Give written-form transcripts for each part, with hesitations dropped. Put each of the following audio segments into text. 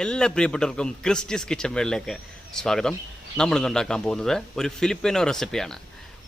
എല്ലാ പ്രിയപ്പെട്ടവർക്കും Christy's kitchen വേൾഡിലേക്ക് സ്വാഗതം. നമ്മളിന്ന് ഉണ്ടാക്കാൻ പോകുന്നത് ഒരു ഫിലിപ്പിനോ റെസിപ്പിയാണ്.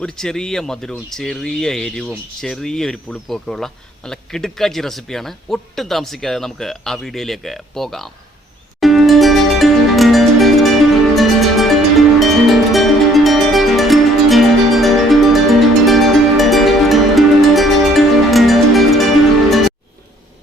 ഒരു ചെറിയ മധുരവും ചെറിയ എരിവും ചെറിയൊരു പുളിപ്പും ഒക്കെ ഉള്ള നല്ല കിടുക്കാച്ചി റെസിപ്പിയാണ്. ഒട്ടും താമസിക്കാതെ നമുക്ക് ആ വീഡിയോയിലേക്ക് പോകാം.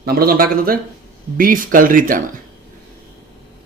നമ്മളിന്ന് ഉണ്ടാക്കുന്നത് ബീഫ് കൽഡറീത്താണ്.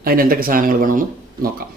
അതിന് എന്തൊക്കെ സാധനങ്ങൾ വേണമെന്ന് നോക്കാം.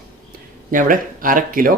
ഞാൻ ഇവിടെ 1/2 കിലോ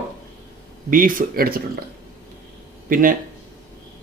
ബീഫ് എടുത്തിട്ടുണ്ട്. പിന്നെ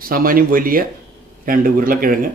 സാമാന്യം വലിയ 2 ഉരുളക്കിഴങ്ങ്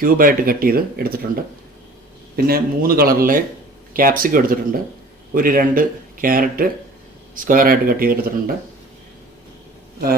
ക്യൂബായിട്ട് കട്ട് ചെയ്ത് എടുത്തിട്ടുണ്ട്. പിന്നെ 3 കളറിലെ ക്യാപ്സിക്കം എടുത്തിട്ടുണ്ട്. ഒരു 2 ക്യാരറ്റ് സ്ക്വയറായിട്ട് കട്ട് ചെയ്തെടുത്തിട്ടുണ്ട്.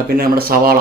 പിന്നെ നമ്മുടെ സവാള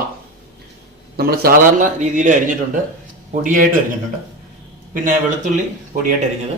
നമ്മൾ സാധാരണ രീതിയിൽ അരിഞ്ഞിട്ടുണ്ട്, പൊടിയായിട്ട് അരിഞ്ഞിട്ടുണ്ട്. പിന്നെ വെളുത്തുള്ളി പൊടിയായിട്ട് അരിഞ്ഞത്,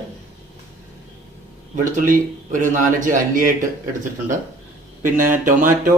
വെളുത്തുള്ളി ഒരു 4-5 അല്ലിയായിട്ട് എടുത്തിട്ടുണ്ട്. പിന്നെ ടൊമാറ്റോ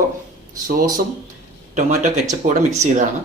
സോസും ടൊമാറ്റോ കെച്ചപ്പും കൂടെ മിക്സ് ചെയ്തതാണ്.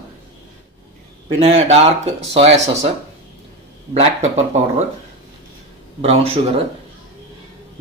പിന്നെ dark soya sauce, black pepper powder, brown sugar,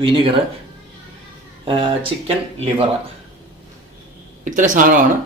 vinegar, chicken liver. ഇത്ര സാധനമാണ്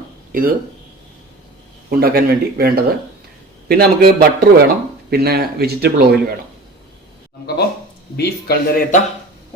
ഇത് ഉണ്ടാക്കാൻ വേണ്ടി വേണ്ടത്. പിന്നെ നമുക്ക് ബട്ടർ വേണം, പിന്നെ വെജിറ്റബിൾ ഓയിൽ വേണം. നമുക്കപ്പോൾ ബീഫ് കൽഡറേത്ത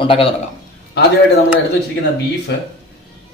ഉണ്ടാക്കാൻ തുടങ്ങാം. ആദ്യമായിട്ട് നമ്മൾ എടുത്തു വെച്ചിരിക്കുന്ന ബീഫ്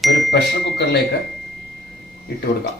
ഒരു പ്രഷർ കുക്കറിലേക്ക് ഇട്ട് കൊടുക്കാം.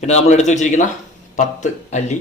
പിന്നെ നമ്മൾ എടുത്തു വെച്ചിരിക്കുന്ന 10 അല്ലി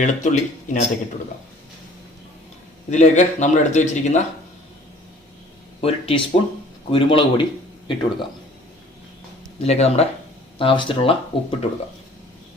വെളുത്തുള്ളി ഇതിനകത്തേക്ക് ഇട്ട് കൊടുക്കാം. ഇതിലേക്ക് നമ്മൾ എടുത്തു വെച്ചിരിക്കുന്ന 1 ടീസ്പൂൺ കുരുമുളക് പൊടി ഇട്ട് കൊടുക്കാം. ഇതിലേക്ക് നമ്മുടെ ആവശ്യത്തിനുള്ള ഉപ്പിട്ട് കൊടുക്കാം.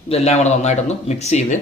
ഇതെല്ലാം കൂടെ നന്നായിട്ടൊന്ന് മിക്സ് ചെയ്ത്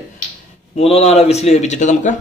3-4 വിസിൽ വേവിച്ചിട്ട് നമുക്ക്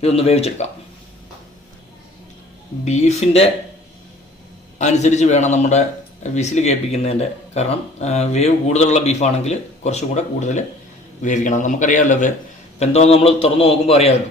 ഇതൊന്ന് വേവിച്ചെടുക്കാം. ബീഫിൻ്റെ അനുസരിച്ച് വേണം നമ്മുടെ വിസിൽ കേൾപ്പിക്കുന്നതിൻ്റെ. കാരണം വേവ് കൂടുതലുള്ള ബീഫാണെങ്കിൽ കുറച്ചും കൂടെ കൂടുതൽ വേവിക്കണം. നമുക്കറിയാമല്ലോ അത് എന്തോന്ന് നമ്മൾ തുറന്നു നോക്കുമ്പോൾ അറിയാമല്ലോ.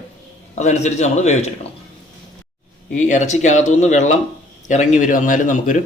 അതനുസരിച്ച് നമ്മൾ വേവിച്ചെടുക്കണം. ഈ ഇറച്ചിക്കകത്തുനിന്ന് വെള്ളം ഇറങ്ങി വരും. എന്നാലും നമുക്കൊരു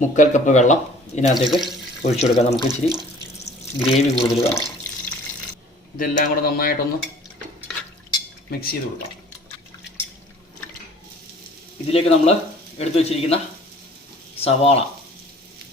3/4 കപ്പ് വെള്ളം ഇതിനകത്തേക്ക് ഒഴിച്ചു കൊടുക്കാം. നമുക്ക് ഇച്ചിരി ഗ്രേവി കൂടുതൽ വേണം. ഇതെല്ലാം കൂടെ നന്നായിട്ടൊന്ന് മിക്സ് ചെയ്ത് കൊടുക്കാം. ഇതിലേക്ക് നമ്മൾ എടുത്തു വെച്ചിരിക്കുന്ന സവാള,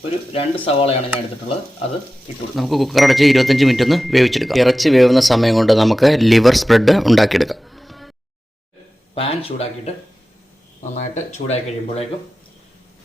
ഒരു 2 സവാളയാണ് ഞാൻ എടുത്തിട്ടുള്ളത്. അത് ഇട്ട് കൊടുക്കാം. നമുക്ക് കുക്കർ അടച്ച് 25 മിനിറ്റ് ഒന്ന് വേവിച്ചെടുക്കാം. ഇറച്ചി വേവുന്ന സമയം കൊണ്ട് നമുക്ക് ലിവർ സ്പ്രെഡ് ഉണ്ടാക്കിയെടുക്കാം. പാൻ ചൂടാക്കിയിട്ട് നന്നായിട്ട് ചൂടാക്കി കഴിയുമ്പോഴേക്കും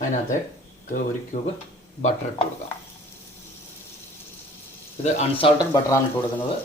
അതിനകത്ത് 1 ക്യൂബ് ബട്ടർ ഇട്ട് കൊടുക്കാം. ഇത് അൺസാൾട്ടഡ് ബട്ടറാണ് ഇട്ട് കൊടുക്കുന്നത്.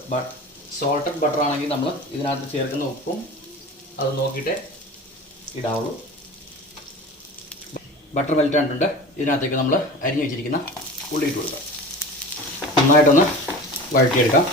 സോൾട്ടഡ് ബട്ടർ ആണെങ്കിൽ നമ്മൾ ഇതിനകത്ത് ചേർക്കുന്ന ഉപ്പും അത് നോക്കിയിട്ട് ഇടാവുള്ളൂ. ബട്ടർ മെൽറ്റ് ആയിട്ടുണ്ട്. ഇതിനകത്തേക്ക് നമ്മൾ അരിഞ്ഞു വെച്ചിരിക്കുന്ന ഉള്ളി ഇട്ട് കൊടുക്കാം. നന്നായിട്ടൊന്ന് വഴറ്റിയെടുക്കാം.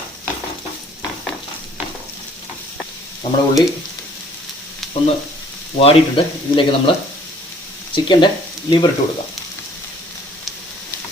നമ്മുടെ ഉള്ളി ഒന്ന് വാടിയിട്ടുണ്ട്. ഇതിലേക്ക് നമ്മൾ ചിക്കൻ്റെ ലിവർ ഇട്ട് കൊടുക്കാം.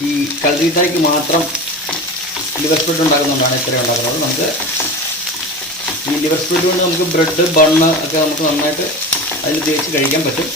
ഈ കൽഡറേത്തയ്ക്ക് മാത്രം ലിവർ സ്പ്രെഡ് ഉണ്ടാക്കുന്നതുകൊണ്ടാണ് ഇത്രയും ഉണ്ടാക്കുന്നത്. നമുക്ക് ഈ ലിവർ സ്പ്രെഡ് കൊണ്ട് നമുക്ക് ബ്രെഡ് ബണ്ണ് ഒക്കെ നമുക്ക് നന്നായിട്ട് അതിൽ തേച്ച് കഴിക്കാൻ പറ്റും.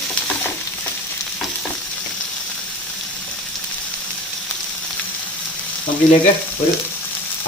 നമുക്കിതിലേക്ക് ഒരു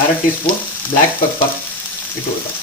1/2 ടീസ്പൂൺ ബ്ലാക്ക് പെപ്പർ ഇട്ട് കൊടുക്കാം.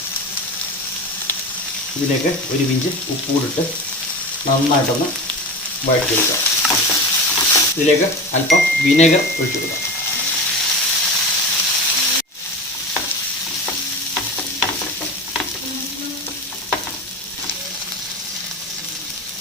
ഇതിലേക്ക് 1 പിഞ്ച് ഉപ്പ് കൂടിട്ട് നന്നായിട്ടൊന്ന് വഴറ്റിയെടുക്കാം. ഇതിലേക്ക് അല്പം വിനെഗർ ഒഴിച്ചു കൊടുക്കാം.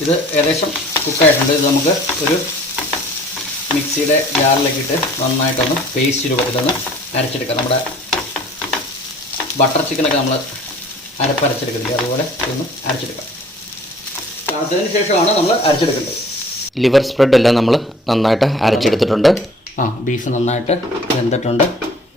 ഇത് ഏകദേശം കുക്കായിട്ടുണ്ട്. ഇത് നമുക്ക് ഒരു മിക്സിയുടെ ജാറിലേക്ക് ഇട്ട് നന്നായിട്ടൊന്ന് പേസ്റ്റ് രൂപത്തിലൊന്ന് അരച്ചെടുക്കാം. നമ്മുടെ ബട്ടർ ചിക്കനൊക്കെ നമ്മൾ അരച്ചെടുക്കുന്നില്ല, അതുപോലെ ഇതൊന്ന് അരച്ചെടുക്കാം. അതിന് ശേഷമാണ് നമ്മൾ അരച്ചെടുക്കേണ്ടത്. ലിവർ സ്പ്രെഡ് എല്ലാം നമ്മൾ നന്നായിട്ട് അരച്ചെടുത്തിട്ടുണ്ട്. ബീഫ് നന്നായിട്ട് വെന്തിട്ടുണ്ട്.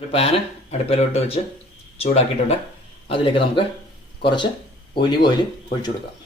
ഒരു പാന് അടുപ്പിലോട്ട് വെച്ച് ചൂടാക്കിയിട്ടുണ്ട്. അതിലേക്ക് നമുക്ക് കുറച്ച് ഒലിവ് ഓയിൽ ഒഴിച്ചു കൊടുക്കാം.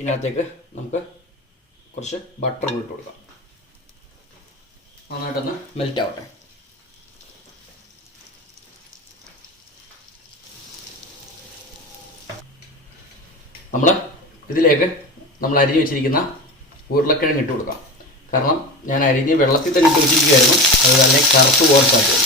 ഇതിനകത്തേക്ക് നമുക്ക് കുറച്ച് ബട്ടർ ഇട്ട് കൊടുക്കാം. നന്നായിട്ടൊന്ന് മെൽറ്റ് ആവട്ടെ. നമ്മൾ ഇതിലേക്ക് നമ്മൾ അരിഞ്ഞ് വെച്ചിരിക്കുന്ന ഉരുളക്കിഴങ്ങ് ഇട്ട് കൊടുക്കാം. കാരണം ഞാൻ അരിഞ്ഞ് വെള്ളത്തിൽ തന്നെ ഇട്ട് വെച്ചിരിക്കുകയായിരുന്നു. അത് തന്നെ കറുപ്പ് പോകാൻ സാധ്യത.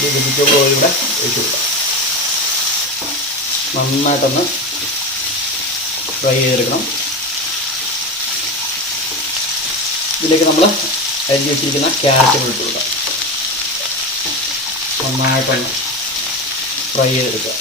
ഈ വെജിറ്റബിൾ ഓയിൽ ഇവിടെ ഒഴിച്ച് കൊടുക്കാം. നന്നായിട്ടൊന്ന് ഫ്രൈ ചെയ്തെടുക്കണം. ഇതിലേക്ക് നമ്മൾ അരിഞ്ഞ് വെച്ചിരിക്കുന്ന ക്യാരറ്റ് ഇട്ട് കൊടുക്കാം. നന്നായിട്ടൊന്ന് ഫ്രൈ ചെയ്തെടുക്കുക.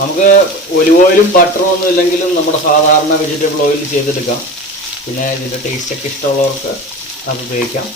നമുക്ക് ഒലിവ് ഓയിലും ബട്ടറും ഒന്നും ഇല്ലെങ്കിലും നമ്മുടെ സാധാരണ വെജിറ്റബിൾ ഓയിൽ ചെയ്തെടുക്കാം. പിന്നെ ഇതിൻ്റെ ടേസ്റ്റൊക്കെ ഇഷ്ടമുള്ളവർക്ക് അത് ഉപയോഗിക്കാം.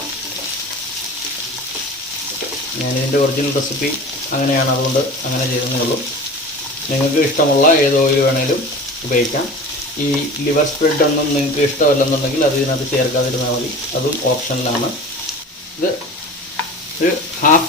ഞാനിതിൻ്റെ ഒറിജിനൽ റെസിപ്പി അങ്ങനെയാണ്, അതുകൊണ്ട് അങ്ങനെ ചെയ്തതേ ഉള്ളൂ. നിങ്ങൾക്ക് ഇഷ്ടമുള്ള ഏത് ഓയിൽ വേണേലും ഉപയോഗിക്കാം. ഈ ലിവർ സ്പ്രെഡ് ഒന്നും നിങ്ങൾക്ക് ഇഷ്ടമല്ലെന്നുണ്ടെങ്കിൽ അത് ഇതിനകത്ത് ചേർക്കാതിരുന്നാൽ മതി, അതും ഓപ്ഷനിലാണ്. ഇത് ഒരു ഹാഫ്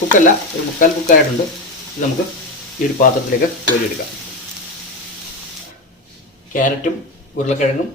കുക്കല്ല, ഒരു മുക്കാൽ കുക്കായിട്ടുണ്ട്. ഇത് നമുക്ക് ഈ ഒരു പാത്രത്തിലേക്ക് കോരിയെടുക്കാം. ക്യാരറ്റും ഉരുളക്കിഴങ്ങും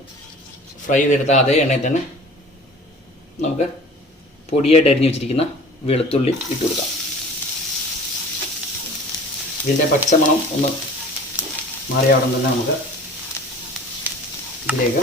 ഫ്രൈ ചെയ്തെടുത്ത അതേ എണ്ണയിൽ തന്നെ നമുക്ക് പൊടിയായിട്ട് അരിഞ്ഞ് വെച്ചിരിക്കുന്ന വെളുത്തുള്ളി ഇട്ട് കൊടുക്കാം. ഇതിൻ്റെ പച്ചമണം ഒന്ന് മാറിയ അവിടെ തന്നെ നമുക്ക് ഇതിലേക്ക്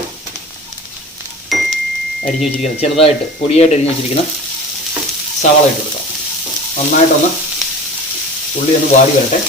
അരിഞ്ഞ് വെച്ചിരിക്കുന്ന ചെറുതായിട്ട് പൊടിയായിട്ട് അരിഞ്ഞ് വെച്ചിരിക്കുന്ന സവാള ഇട്ട് കൊടുക്കാം. നന്നായിട്ടൊന്ന് ഉള്ളി ഒന്ന് വാടി വരട്ടെ.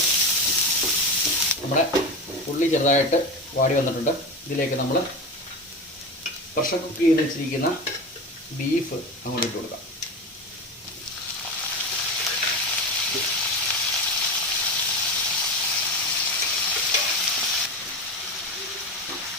നമ്മുടെ ഉള്ളി ചെറുതായിട്ട് വാടി വന്നിട്ടുണ്ട്. ഇതിലേക്ക് നമ്മൾ പ്രഷർ കുക്ക് ചെയ്ത് വെച്ചിരിക്കുന്ന ബീഫ് അങ്ങോട്ട് ഇട്ട് കൊടുക്കാം.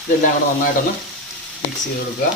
ഇതെല്ലാം കൂടെ നന്നായിട്ടൊന്ന് മിക്സ് ചെയ്ത് കൊടുക്കുക.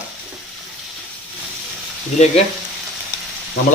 ഇതിലേക്ക് നമ്മൾ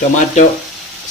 ടൊമാറ്റോ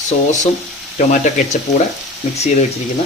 സോസും ടൊമാറ്റോ കെച്ചപ്പും കൂടെ മിക്സ് ചെയ്ത് വെച്ചിരിക്കുന്ന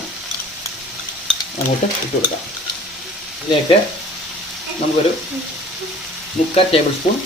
അങ്ങോട്ട് ഇട്ട് കൊടുക്കാം. ഇതിലേക്ക് നമുക്കൊരു 3/4 ടേബിൾ സ്പൂൺ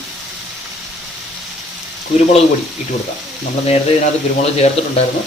കുരുമുളക് പൊടി ഇട്ട് കൊടുക്കാം. നമ്മൾ നേരത്തെ ഇതിനകത്ത് കുരുമുളക് ചേർത്തിട്ടുണ്ടായിരുന്നു,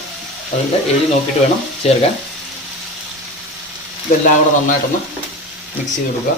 അതിൻ്റെ എരി നോക്കിയിട്ട് വേണം ചേർക്കാൻ. ഇതെല്ലാം കൂടെ നന്നായിട്ടൊന്ന് മിക്സ് ചെയ്ത് കൊടുക്കുക.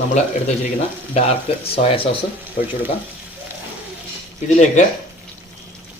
നമ്മൾ എടുത്ത് വെച്ചിരിക്കുന്ന ഡാർക്ക് സോയ സോസ് ഒഴിച്ചു കൊടുക്കാം. ഇതിലേക്ക്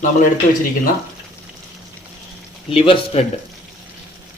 നമ്മൾ എടുത്ത് വെച്ചിരിക്കുന്ന ലിവർ സ്പ്രെഡ്,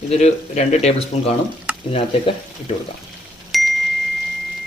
ഇതൊരു 2 ടേബിൾ സ്പൂൺ കാണും, ഇതിനകത്തേക്ക് ഇട്ട് കൊടുക്കാം.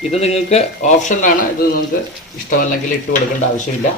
ഇത് നിങ്ങൾക്ക് ഓപ്ഷനിലാണ്, ഇത് നിങ്ങൾക്ക് ഇഷ്ടമല്ലെങ്കിൽ ഇട്ട് കൊടുക്കേണ്ട ആവശ്യമില്ല.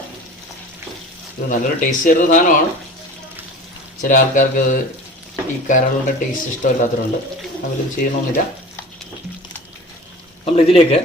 ഇത് നല്ലൊരു ടേസ്റ്റ് ചേർന്ന സാധനമാണ്. ചില ആൾക്കാർക്ക് ഈ കരളുടെ ടേസ്റ്റ് ഇഷ്ടമില്ലാത്തവരുണ്ട്, അവരിത് ചെയ്യണമെന്നില്ല. നമ്മളിതിലേക്ക്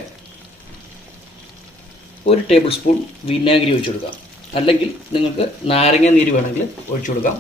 1 ടേബിൾ സ്പൂൺ വിനാഗിരി ഒഴിച്ചു കൊടുക്കാം. അല്ലെങ്കിൽ നിങ്ങൾക്ക് നാരങ്ങ നീര് വേണമെങ്കിൽ ഒഴിച്ചു കൊടുക്കാം.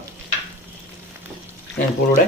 ഞാനിപ്പോൾ ഇവിടെ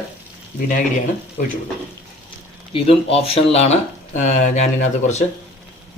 വിനാഗിരിയാണ് ഒഴിച്ചു കൊടുക്കുന്നത്. ഇതും ഓപ്ഷനിലാണ്. ഞാനിതിനകത്ത് കുറച്ച്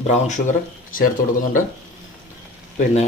ബ്രൗൺ ഷുഗർ ചേർത്ത് കൊടുക്കുന്നുണ്ട്. പിന്നെ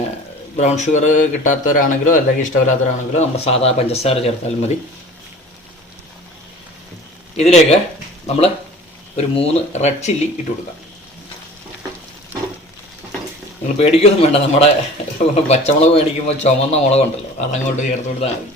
ബ്രൗൺ ഷുഗർ കിട്ടാത്തവരാണെങ്കിലോ അല്ലെങ്കിൽ ഇഷ്ടമില്ലാത്തവരാണെങ്കിലോ നമ്മൾ സാധാ പഞ്ചസാര ചേർത്താലും മതി. ഇതിലേക്ക് നമ്മൾ ഒരു 3 റെഡ് ചില്ലി ഇട്ട് കൊടുക്കാം. നിങ്ങൾ പേടിക്കൊന്നും വേണ്ട, നമ്മുടെ പച്ചമുളക് മേടിക്കുമ്പോൾ ചുമന്ന മുളകുണ്ടല്ലോ, അതങ്ങോട്ട് ചേർത്ത് കൊടുത്താൽ മതി.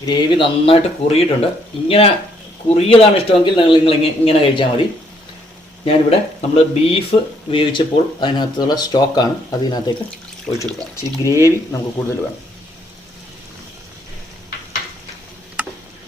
ഗ്രേവി നന്നായിട്ട് കുറിയിട്ടുണ്ട്. ഇങ്ങനെ കുറിയതാണ് ഇഷ്ടമെങ്കിൽ നിങ്ങൾ ഇങ്ങനെ കഴിച്ചാൽ മതി. ഞാനിവിടെ നമ്മൾ ബീഫ് വേവിച്ചപ്പോൾ അതിനകത്തുള്ള സ്റ്റോക്കാണ്, അതിനകത്തേക്ക് ഒഴിച്ചു കൊടുക്കാം. ഇച്ചിരി ഗ്രേവി നമുക്ക് കൂടുതൽ വേണം.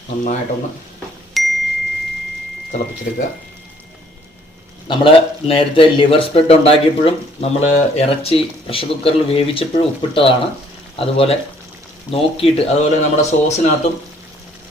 നന്നായിട്ടൊന്ന് തിളപ്പിച്ചെടുക്കുക. നമ്മൾ നേരത്തെ ലിവർ സ്പ്രെഡ് ഉണ്ടാക്കിയപ്പോഴും നമ്മൾ ഇറച്ചി പ്രഷർ കുക്കറിൽ വേവിച്ചപ്പോഴും ഉപ്പിട്ടതാണ്. അതുപോലെ നോക്കിയിട്ട്, അതുപോലെ നമ്മുടെ സോസിനകത്തും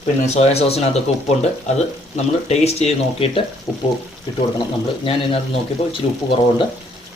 പിന്നെ സോയ സോസിനകത്തൊക്കെ ഉപ്പുണ്ട്. അത് നമ്മൾ ടേസ്റ്റ് ചെയ്ത് നോക്കിയിട്ട് ഉപ്പ് ഇട്ട് കൊടുക്കണം. ഞാൻ ഇതിനകത്ത് നോക്കിയപ്പോൾ ഇച്ചിരി ഉപ്പ് കുറവുണ്ട്,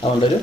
അതുകൊണ്ടൊരു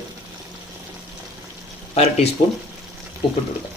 1/2 ടീസ്പൂൺ ഉപ്പിട്ട് കൊടുക്കാം.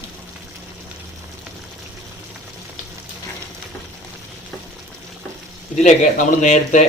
ഇതിലേക്ക് നമ്മൾ നേരത്തെ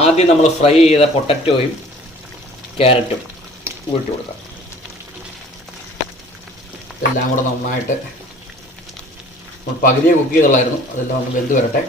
ആദ്യം നമ്മൾ ഫ്രൈ ചെയ്ത പൊട്ടറ്റോയും ക്യാരറ്റും ഇട്ട് കൊടുക്കാം. ഇതെല്ലാം കൂടെ നന്നായിട്ട് പകുതിയെ കുക്ക് ചെയ്തുള്ളായിരുന്നു, അതെല്ലാം ഒന്ന് വെന്ത് വരട്ടെ.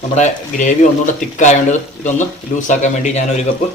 നമ്മുടെ ഗ്രേവി ഒന്നുകൂടെ തിക്കായതുകൊണ്ട് ഇതൊന്ന് ലൂസാക്കാൻ വേണ്ടി ഞാൻ 1 കപ്പ്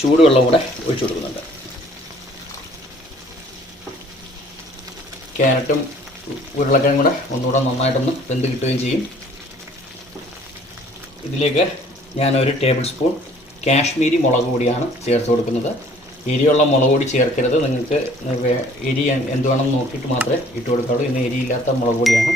ചൂടുവെള്ളം കൂടെ ഒഴിച്ചു കൊടുക്കുന്നുണ്ട്. ക്യാരറ്റും ഉരുളക്കിഴങ്ങും കൂടെ ഒന്നുകൂടെ നന്നായിട്ടൊന്ന് വെന്ത് കിട്ടുകയും ചെയ്യും. ഇതിലേക്ക് ഞാൻ 1 ടേബിൾ സ്പൂൺ കാശ്മീരി മുളക് പൊടിയാണ് ചേർത്ത് കൊടുക്കുന്നത്. എരിയുള്ള മുളക് പൊടി ചേർക്കരുത്. നിങ്ങൾക്ക് എരി എന്തുവേണമെന്ന് നോക്കിയിട്ട് മാത്രമേ ഇട്ട് കൊടുക്കാവുള്ളൂ. ഇന്ന് എരിയില്ലാത്ത മുളക് പൊടിയാണ്.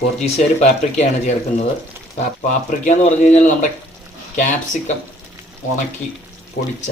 പോർച്ചുഗീസുകാർ പാപ്രിക്കയാണ് ചേർക്കുന്നത്. പാപ്രിക്ക എന്ന് പറഞ്ഞു കഴിഞ്ഞാൽ നമ്മുടെ ക്യാപ്സിക്കം ഉണക്കി പൊടിച്ച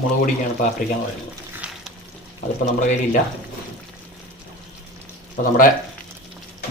മുളക് പൊടിക്കാണ് പാപ്രിക്ക എന്ന് പറയുന്നത്. അതിപ്പോൾ നമ്മുടെ കയ്യിലില്ല. അപ്പോൾ നമ്മുടെ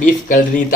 ബീഫ് കൽദരീത്ത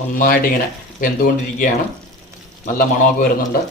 നന്നായിട്ടിങ്ങനെ വെന്തുകൊണ്ടിരിക്കുകയാണ്. നല്ല മണമൊക്കെ വരുന്നുണ്ട്.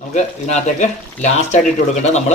നമുക്ക് ഇതിനകത്തേക്ക് ലാസ്റ്റായിട്ട് ഇട്ട് കൊടുക്കേണ്ടത് നമ്മൾ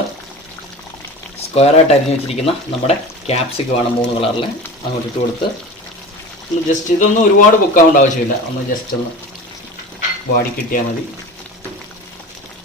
സ്ക്വയറായിട്ട് അരിഞ്ഞ് വെച്ചിരിക്കുന്ന നമ്മുടെ ക്യാപ്സിക്കമാണ് 3 കളറിൽ. അങ്ങോട്ട് ഇട്ട് കൊടുത്ത് ഒന്ന് ജസ്റ്റ്, ഇതൊന്നും ഒരുപാട് കുക്കാവേണ്ട ആവശ്യമില്ല, ഒന്ന് ജസ്റ്റ് ഒന്ന് വാടി കിട്ടിയാൽ മതി.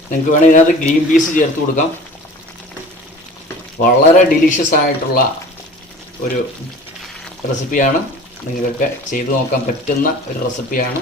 നിങ്ങൾക്ക് വേണമെങ്കിൽ ഇതിനകത്ത് ഗ്രീൻ പീസ് ചേർത്ത് കൊടുക്കാം. വളരെ ഡിലീഷ്യസ് ആയിട്ടുള്ള ഒരു റെസിപ്പിയാണ്. നിങ്ങൾക്കൊക്കെ ചെയ്തു നോക്കാൻ പറ്റുന്ന ഒരു റെസിപ്പിയാണ്.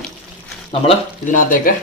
നമ്മൾ ഇതിനകത്തേക്ക്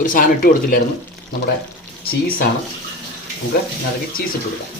ഒരു സാധനം ഇട്ട് കൊടുത്തില്ലായിരുന്നു, നമ്മുടെ ചീസാണ്. നമുക്ക് ഇതിനകത്തേക്ക് ചീസ് ഇട്ട് കൊടുക്കാം.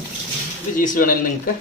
ഇത് ചീസ് വേണമെങ്കിൽ നിങ്ങൾക്ക്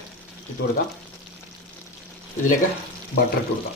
ഇട്ട് കൊടുക്കാം. ഇതിലേക്ക് ബട്ടർ ഇട്ട് കൊടുക്കാം.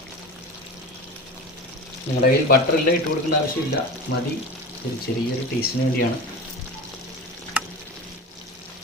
നിങ്ങളുടെ കയ്യിൽ ബട്ടറില്ല, ഇട്ട് കൊടുക്കേണ്ട ആവശ്യമില്ല, മതി. ഒരു ചെറിയൊരു ടേസ്റ്റിന് വേണ്ടിയാണ്.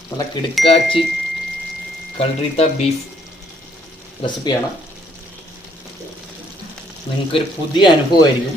നല്ല കിടുക്കാച്ചി കൽഡറീത്ത ബീഫ് റെസിപ്പിയാണ്. നിങ്ങൾക്കൊരു പുതിയ അനുഭവമായിരിക്കും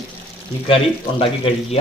ഈ കറി ഉണ്ടാക്കി കഴിക്കുക.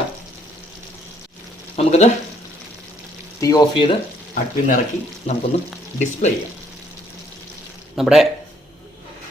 നമുക്കിത് തീ ഓഫ് ചെയ്ത് അടുപ്പിൽ നിന്ന് ഇറക്കി നമുക്കൊന്ന് ഡിസ്പ്ലേ ചെയ്യാം. നമ്മുടെ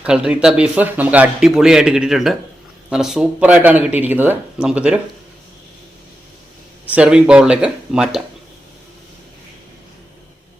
കൽഡറീത്ത ബീഫ് നമുക്ക് അടിപൊളിയായിട്ട് കിട്ടിയിട്ടുണ്ട്. നല്ല സൂപ്പറായിട്ടാണ് കിട്ടിയിരിക്കുന്നത്. നമുക്കിതൊരു സെർവിങ് ബൗളിലേക്ക് മാറ്റാം.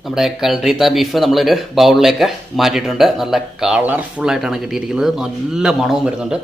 നമ്മുടെ കൽഡറീത്ത ബീഫ് നമ്മളൊരു ബൗളിലേക്ക് മാറ്റിയിട്ടുണ്ട്. നല്ല കളർഫുള്ളായിട്ടാണ് കിട്ടിയിരിക്കുന്നത്. നല്ല മണവും വരുന്നുണ്ട്.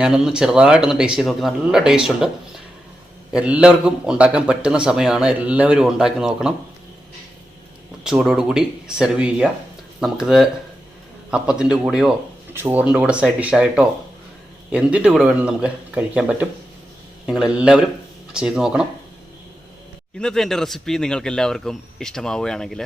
ഞാനൊന്ന് ചെറുതായിട്ടൊന്ന് ടേസ്റ്റ് ചെയ്ത് നോക്കി. നല്ല ടേസ്റ്റ് ഉണ്ട്. എല്ലാവർക്കും ഉണ്ടാക്കാൻ പറ്റുന്ന സമയമാണ്. എല്ലാവരും ഉണ്ടാക്കി നോക്കണം. ചൂടോടുകൂടി സെർവ് ചെയ്യുക. നമുക്കിത് അപ്പത്തിൻ്റെ കൂടെയോ ചോറിൻ്റെ കൂടെ സൈഡ് ഡിഷായിട്ടോ എന്തിൻ്റെ കൂടെ വേണമെങ്കിലും നമുക്ക് കഴിക്കാൻ പറ്റും. നിങ്ങളെല്ലാവരും ചെയ്തു നോക്കണം. ഇന്നത്തെ എൻ്റെ റെസിപ്പി നിങ്ങൾക്ക് എല്ലാവർക്കും ഇഷ്ടമാവുകയാണെങ്കിൽ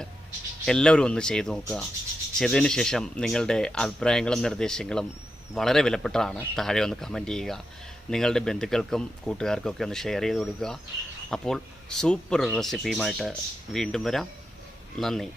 എല്ലാവരും ഒന്ന് ചെയ്തു നോക്കുക. ചെയ്തതിന് ശേഷം നിങ്ങളുടെ അഭിപ്രായങ്ങളും നിർദ്ദേശങ്ങളും വളരെ വിലപ്പെട്ടതാണ്. താഴെ ഒന്ന് കമൻറ്റ് ചെയ്യുക. നിങ്ങളുടെ ബന്ധുക്കൾക്കും കൂട്ടുകാർക്കും ഒക്കെ ഒന്ന് ഷെയർ ചെയ്ത് കൊടുക്കുക. അപ്പോൾ സൂപ്പർ റെസിപ്പിയുമായിട്ട് വീണ്ടും വരാം. നന്ദി.